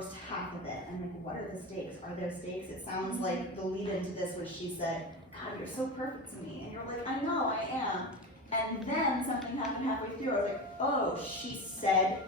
first half of it. I'm like, what are the stakes? Are there stakes? It sounds like the lead into this was she said, God, you're so perfect to me. And you're like, I know, I am. And then something happened halfway through. I was like, oh, she said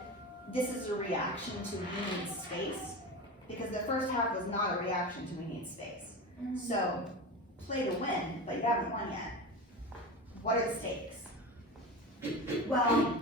this is a reaction to we need space. Because the first half was not a reaction to we need space. Mm-hmm. So play to win, but you haven't won yet. What are the stakes? Well,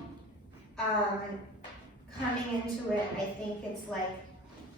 coming into it, I think it's like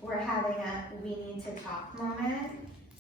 we're having a we need to talk moment,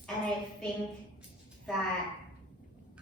and I think that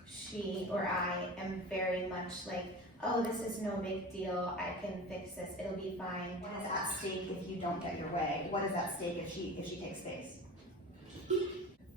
she or I am very much like, oh, this is no big deal, I can fix this, it'll be fine. What is at stake if you don't get your way? What is at stake if she takes space?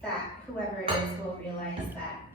That whoever it is will realize that,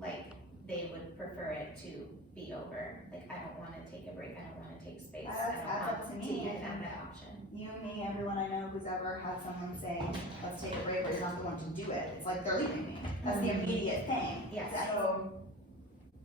like, they would prefer it to be over. Like, I don't want to take a break, I don't want to take space. That's up to me. Even have that option. You, me, everyone I know who's ever had someone say, let's take a break, but you're not the one to do it. It's like they're leaving me. That's the immediate thing. Yes. So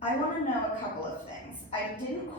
I want to know a couple of things. I didn't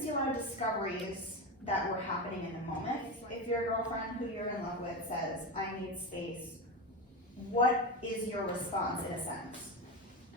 see a lot of discoveries that were happening in the moment. If your girlfriend who you're in love with says, I need space, what is your response in a sense?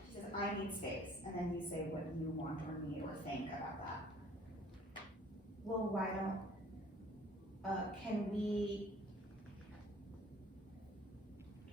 She says, I need space. And then you say what you want or need or think about that. Well, why don't, can we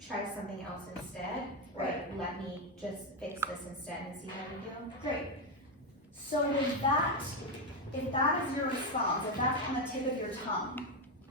try something else instead? Right. Or let me just fix this instead and see how we go? Great. So if that is your response, if that's on the tip of your tongue,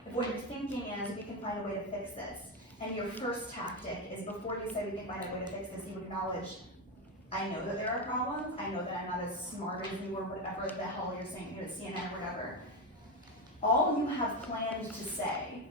if what you're thinking is we can find a way to fix this, and your first tactic is before you say we can find a way to fix this, you acknowledge, I know that there are problems, I know that I'm not as smart as you or whatever the hell you're saying, you're at CNN or whatever. All you have planned to say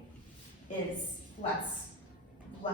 is, let's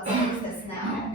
fix this now.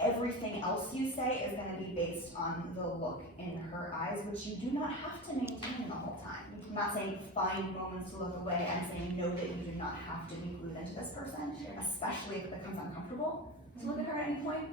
Everything else you say is going to be based on the look in her eyes, which you do not have to maintain the whole time. I'm not saying find moments to look away. I'm saying know that you do not have to be glued into this person, especially if it becomes uncomfortable to look at her at any point.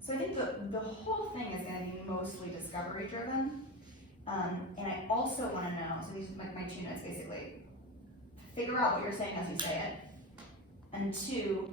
So I think the whole thing is going to be mostly discovery driven. And I also want to know, so these are my 2 notes basically. Figure out what you're saying as you say it. And 2,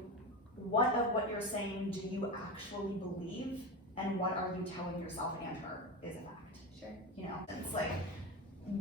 what of what you're saying do you actually believe, and what are you telling yourself and her is a fact? Sure. You know, it's like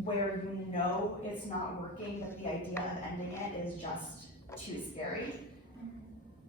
where you know it's not working, that the idea of ending it is just too scary.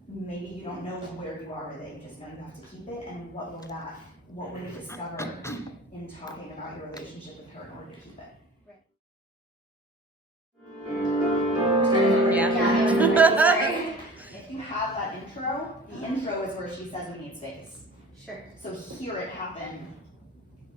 Maybe you don't know where you are, that you just know you have to keep it, and what will you discover in talking about your relationship with her in order to keep it? Yeah. If you have that intro, the intro is where she says we need space. Sure. So hear it happen,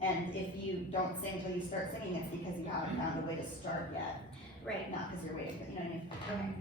and if you don't sing until you start singing, it's because you haven't found a way to start yet. Right. Not because you're waiting for, you know what I mean? Okay.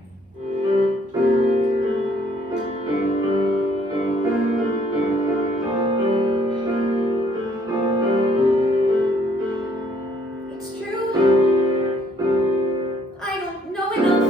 It's true, I don't know enough,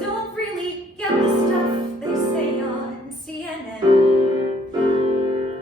don't really get the stuff they say on CNN.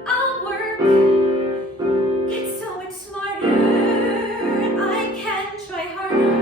I'll work, get so much smarter, I can try harder.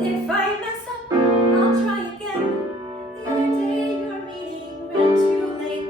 If I mess up, I'll try again. The other day your meeting ran too late,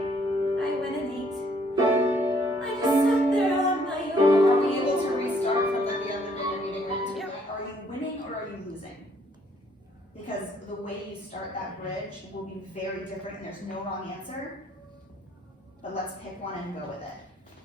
I went and ate. I just sat there on my own. Are we able to restart from the other day of meeting right to Are you winning or are you losing? Because the way you start that bridge will be very different, and there's no wrong answer. But let's pick one and go with it.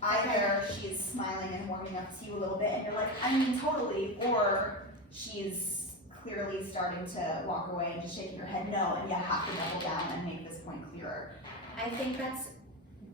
Either she's smiling and warming up to you a little bit, and you're like, I mean, totally, or she's clearly starting to walk away and just shaking her head no, and you have to double down and make this point clearer. I think that's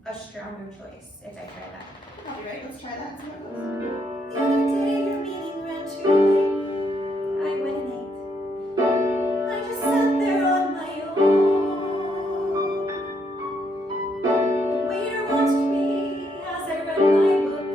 a stronger choice if I try that. All right, let's try that and see how it goes. The other day your meeting ran too late, I went and ate. I just sat there on my own. The waiter watched me as I read my book.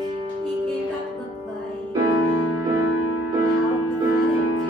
He gave that look like, how pathetic.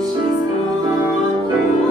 She's all alone.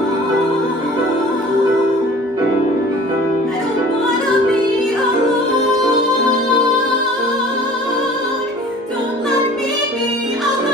I don't wanna be alone. Don't let me be alone.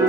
I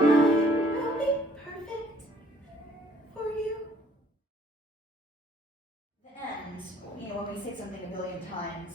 will be perfect for you. The end, you know, when we say something a billion times,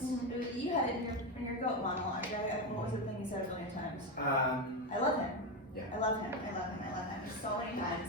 you had it in your goat monologue, right? What was the thing you said a billion times? I love him. Yeah. I love him. I love him. I love him. So many times.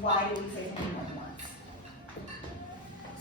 Why do we say something more than once?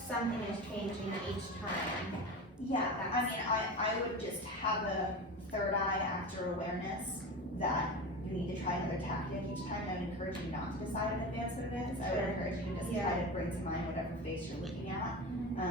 Something is changing each time. Yeah, I mean, I would just have a third eye after awareness that you need to try another tactic each time. I would encourage you not to decide in advance what it is. I would Sure. encourage you to just try to bring to mind whatever face you're looking at,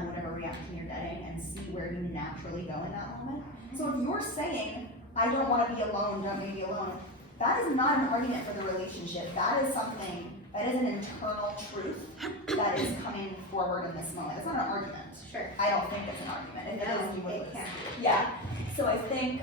whatever reaction you're getting, and see where you naturally go in that moment. So if you're saying, I don't want to be alone, don't make me alone, that is not an argument for the relationship. That is something, that is an internal truth that is coming forward in this moment. It's not an argument. Sure. I don't think it's an argument. If it is, you would it lose. can't. Yeah, so I think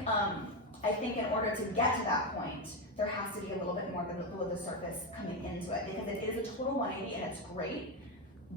in order to get to that point, there has to be a little bit more below the surface coming into it, because it is a total 180 and it's great,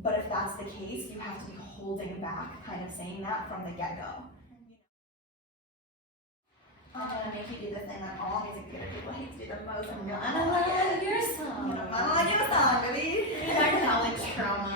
but if that's the case, you have to be holding back, kind of saying that from the get-go. I'm gonna make you do the thing that all music theater people hate to do the most. I'm gonna monologue Monologue it. your I'm song. gonna monologue you a song, baby. My college trauma.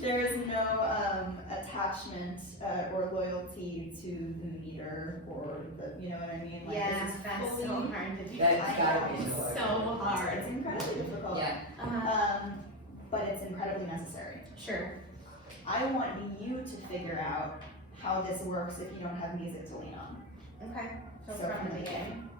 There is no attachment or loyalty to the meter or the, you know what I mean? Like, Yeah, this is that's fully- so hard to do. That's I gotta be know, so it's hard. hard. It's incredibly difficult. Yeah. But it's incredibly necessary. Sure. I want you to figure out how this works if you don't have music to lean on. Okay. So So from the beginning.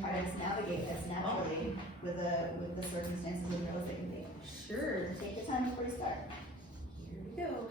Try to just navigate this naturally with the circumstances and those that can be. Sure. Take your time before you start. Here we go.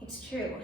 It's true.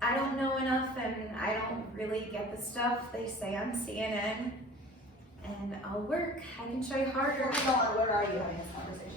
I don't know enough and I don't really get the stuff they say on CNN. And I'll work. I can try harder. Before we go on, where are you having this conversation?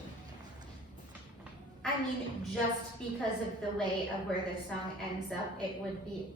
I mean, just because of the way of where the song ends up, it would be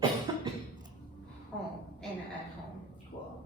home, at home. Cool.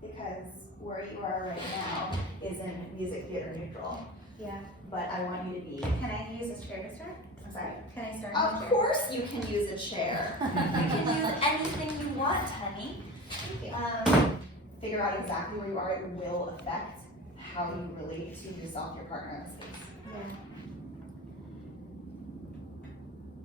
Because where you are right now isn't music theater neutral, Yeah. but I want you to be. Can I use this chair to start? I'm sorry. Can I start? in the Of chair? course you can use a chair. You can use anything you want, honey. Thank you. Figure out exactly where you are. It will affect how you relate to yourself, your partner, in the space.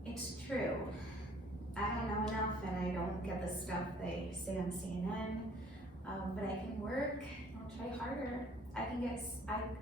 It's true. I don't know enough and I don't get the stuff they say on CNN. But I can work. I'll try harder. I can get.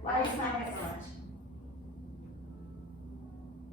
Why are you smiling so much?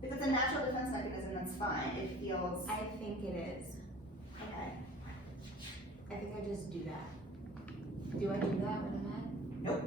If it's a natural defense mechanism, that's fine. It feels I think it is. okay. I think I just do that. Do I do that when I'm mad? Nope.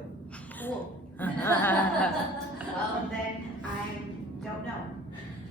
Cool. Well, then I don't know.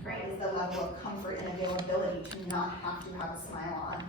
Right, is the level of comfort and availability to not have to have a smile on,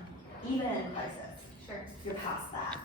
even in crisis. Sure. You're past that.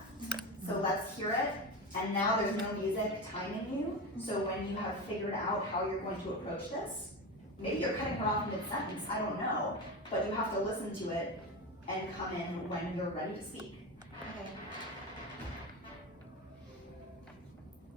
So let's hear it. And now there's no music timing you. So when you have figured out how you're going to approach this, maybe you're cutting her off mid-sentence, I don't know. But you have to listen to it and come in when you're ready to speak. Okay.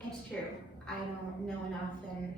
It's true. I don't know enough and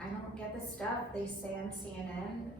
I don't get the stuff they say on CNN.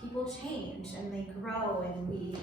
People change and they grow and we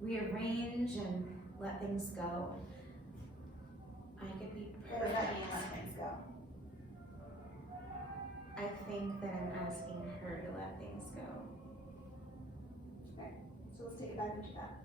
rearrange and let things go. I could be What does that mean, perfect. let things go? I think that I'm asking her to let things go. So let's take it back into that.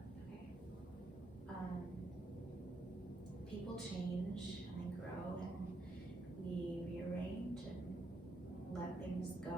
People change and they grow and we rearrange and let things go.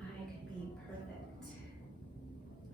I could be perfect.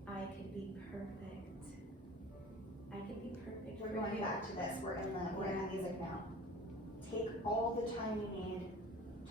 I could be perfect. I could be perfect. We're for going you. back to this, we're in the music now. Take all the time you need,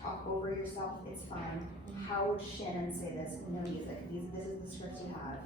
talk over yourself, it's fine. How would Shannon say this? No music, this is the script you have.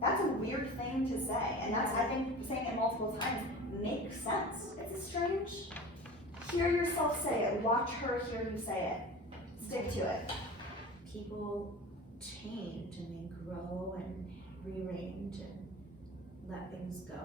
That's a weird thing to say, and that's, I think, saying it multiple times makes sense. It's strange. Hear yourself say it, watch her hear you say it. Stick to it. People change and they grow and rearrange and let things go.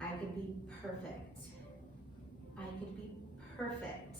I could be perfect. I could be perfect.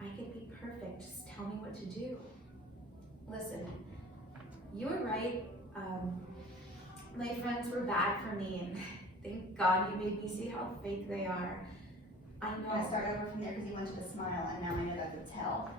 I could be perfect. Just tell me what to do. Listen, you were right. My friends were bad for me, and thank God you made me see how fake they are. I I'm gonna know. start over from there because you went to the smile and now I know that's a tell.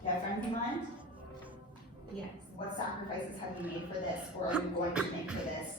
Do you have friends in mind? Yes. What sacrifices have you made for this or are you going to make for this?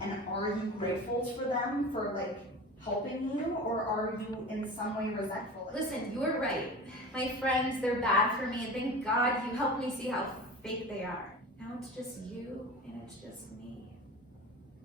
And are you grateful for them for like helping you or are you in some way resentful? Listen, you were right. My friends, they're bad for me, and thank God you helped me see how fake they are. Now it's just you, and it's just me.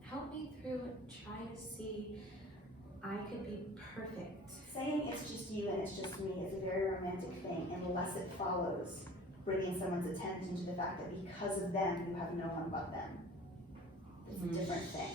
Help me through and try to see I could be perfect. Saying it's just you and it's just me is a very romantic thing unless it follows bringing someone's attention to the fact that because of them, you have no one but them. It's a different thing.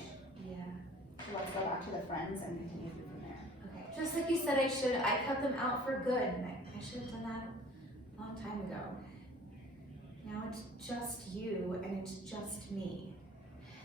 Yeah. So let's go back to the friends and continue from there. Okay. Just like you said I cut them out for good, and I should have done that a long time ago. Now it's just you, and it's just me.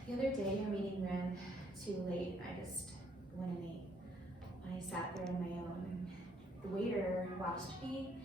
The other day, your meeting ran too late. I just went and ate. I sat there on my own, and the waiter watched me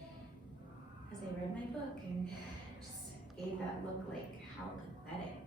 as I read my book and just gave that look like, how pathetic.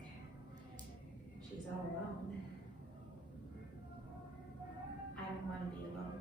She's all alone. I don't want to be alone.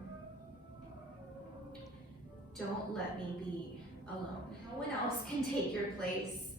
Don't let me be alone. No one else can take your place.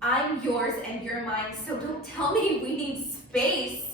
I'm yours and you're mine, so don't tell me we need space.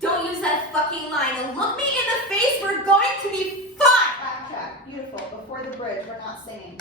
Don't use that fucking line and look me in the face. We're going to be fine. Backtrack, beautiful. Before the bridge, we're not singing.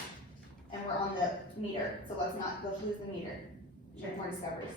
And we're on the meter, so let's lose the meter. Share more discoveries.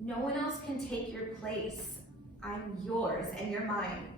No one else can take your place. I'm yours and you're mine.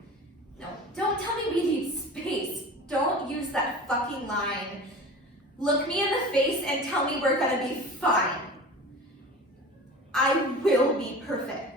No, don't tell me we need space. Don't use that fucking line. Look me in the face and tell me we're gonna be fine. I will be perfect.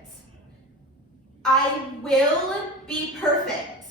I will be perfect.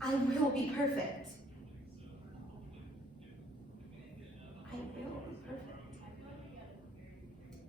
I will be perfect. I will be perfect.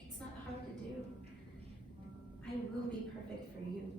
It's not hard to do. I will be perfect for you.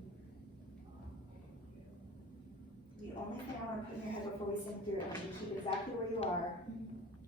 The only thing I want to put in your head before we sing through, I want you to keep exactly where you are,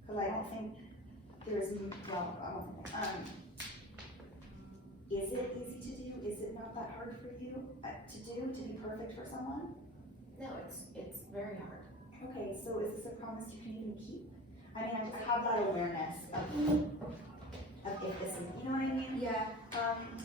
because I don't think there's, well, is it easy to do? Is it not that hard for you to be perfect for someone? No, it's very hard. Okay, so is this a promise you can even keep? I mean, I just have that awareness of if this is, you know what I mean? Yeah.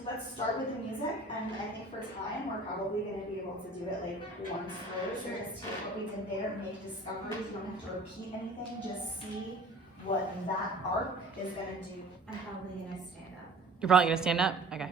Let's start with the music, and I think for time, we're probably gonna be able to do it like once first. Sure. Just take what we did there, make discoveries, you don't have to repeat anything, just see what that arc is gonna do. I'm probably gonna stand up. You're probably gonna stand up? Okay.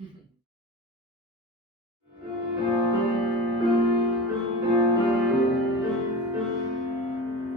Maybe.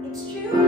It's true.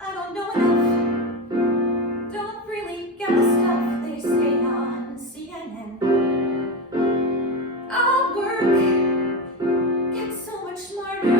I don't know enough. Don't really get the stuff they say on CNN. I'll work, get so much smarter.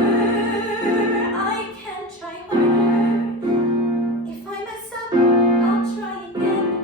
I can try harder. If I mess up, I'll try again.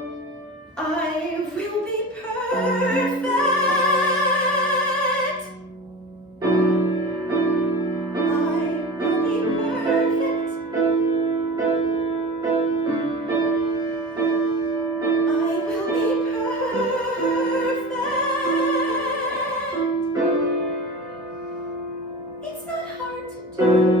to